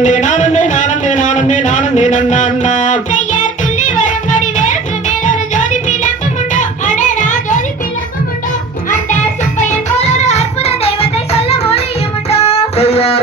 நானே நானே நானே நானே நானே நன்னா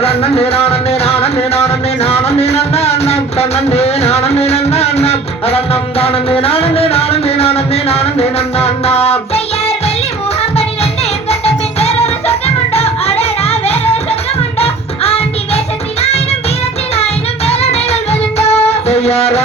நன்னே நானே நானே நானே நானே நன்னா தன்னே நானே நன்னா அதன்னம் தானே நானே நானே நானே நானே நன்னா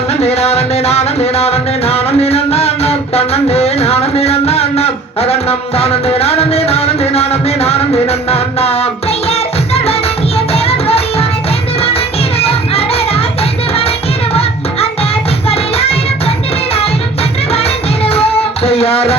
நன்னே நானே நானே நானே நானே நன்னா தன்னே நானே நன்னா அதன்னம் தானே நானே நானே நானே நானே நன்னா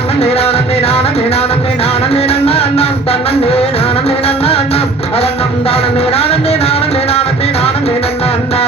நன்னே நானே நானே நானே நானே நன்னா தன்னே நானே நன்னா அதன்னம் தானே நானே நானே நானே நானே நன்னா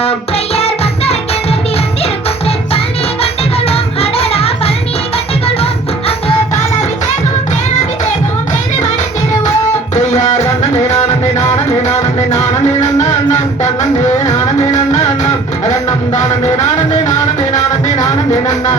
நன்னே நானே நானே நானே நானே நன்னா தன்னே நானே நன்னா அதன்னம் தானே நானே நானே நானே நானே நன்னா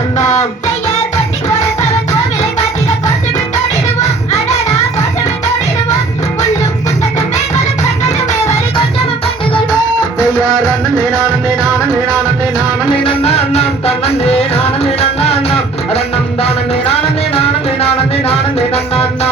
நன்னே நானே நானே நானே நானே நன்னா தன்னே நானே நன்னா அதன்னம் தானே நானே நானே நானே நானே நன்னா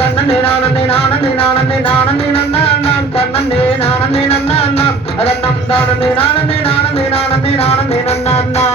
நன்னே நானே நானே நானே நானே நன்னா தன்னே நானே நன்னா அதன்னம் தானே நானே நானே நானே நானே நன்னா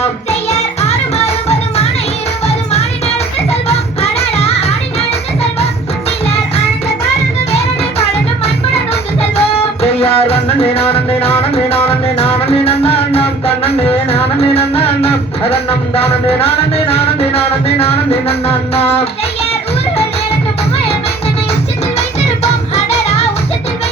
நன்னே நானே நானே நானே நானே நன்னா தன்னே நானே நன்னா அதன்னம் தானே நானே நானே நானே நானே நன்னா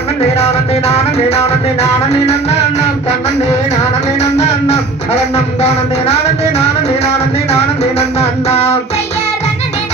நன்னே நானே நானே நானே நானே நன்னா தன்னே நானே நன்னா அதன்னம் தானே நானே நானே நானே நானே நன்னா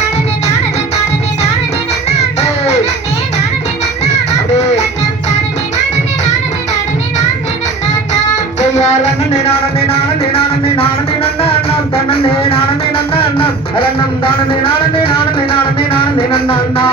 நன்னே நானே நானே நானே நானே நன்னா தன்னே நானே நன்னா அதன்னம் தானே நானே நானே நானே நானே நன்னா